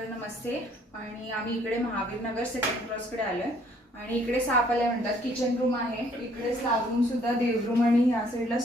तर नमस्ते. आणि आम्ही इकडे महावीर नगर सेकंड क्रॉसकडे आलोय आणि इकडे साप आलाय म्हणतात. किचन रूम आहे, इकडेच लागून सुद्धा देवरूम आणि या साईडला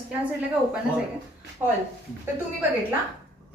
काय ओपनच आहे का हॉल. तर तुम्ही बघितला?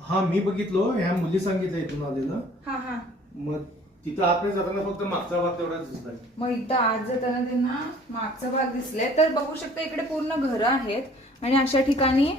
हा मी बघितलो, ह्या मुली सांगितलं इथून आलेलं. हा हा. मग तिथं आतमध्ये जाताना फक्त मागचा भाग तेवढाच दिसलाय. मग इथं आज जाताना त्यांना मागचा भाग दिसले. तर बघू शकता इकडे पूर्ण घरं आहेत आणि अशा ठिकाणी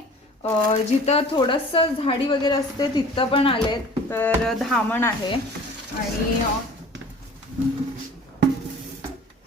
जिथं थोडस झाडी वगैरे असते तिथं पण आलेत. तर धामण आहे आणि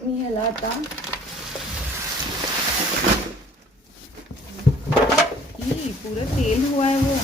मी ह्याला आता पुरं तेल हुआ है वो.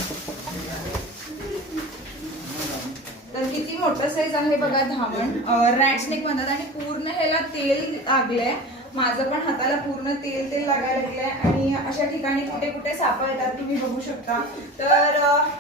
तर किती मोठं साईज आहे बघा धामण. रॅट स्नेक म्हणतात आणि पूर्ण ह्याला तेल लागलंय. माझं पण हाताला पूर्ण तेल लागायला लागलंय आणि अशा ठिकाणी कुठे कुठे साप येतात तुम्ही बघू शकता. तर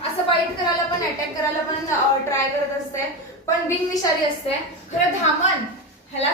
असं बाईट करायला पण अटॅक करायला पण ट्राय करत असते, पण बिनविषारी असते. खरं धामण ह्याला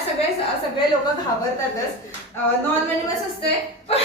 सगळे लोक घाबरतातच. नॉन वेनिमस असते पण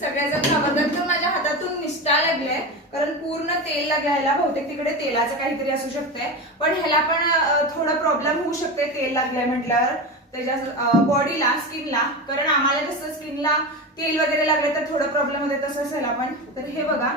सगळेजण घाबरतात. तर माझ्या हातातून निष्ठा लागले कारण पूर्ण तेल लागल्याला. बहुतेक तिकडे तेलाचं काहीतरी असू शकते, पण ह्याला पण थोडा प्रॉब्लेम होऊ शकते तेल लागलंय म्हटल्यावर त्याच्या बॉडीला, स्किनला. कारण आम्हाला जसं स्किनला तेल वगैरे लागले तर थोडं प्रॉब्लेम होते, तसंच ह्याला पण. तर हे बघा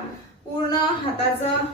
पूर्ण हाताचं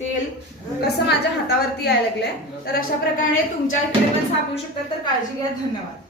तेल कसं माझ्या हातावरती यायला लागलंय. तर अशा प्रकारे तुमच्या इकडे पण साप येऊ शकतात, तर काळजी घ्या. धन्यवाद.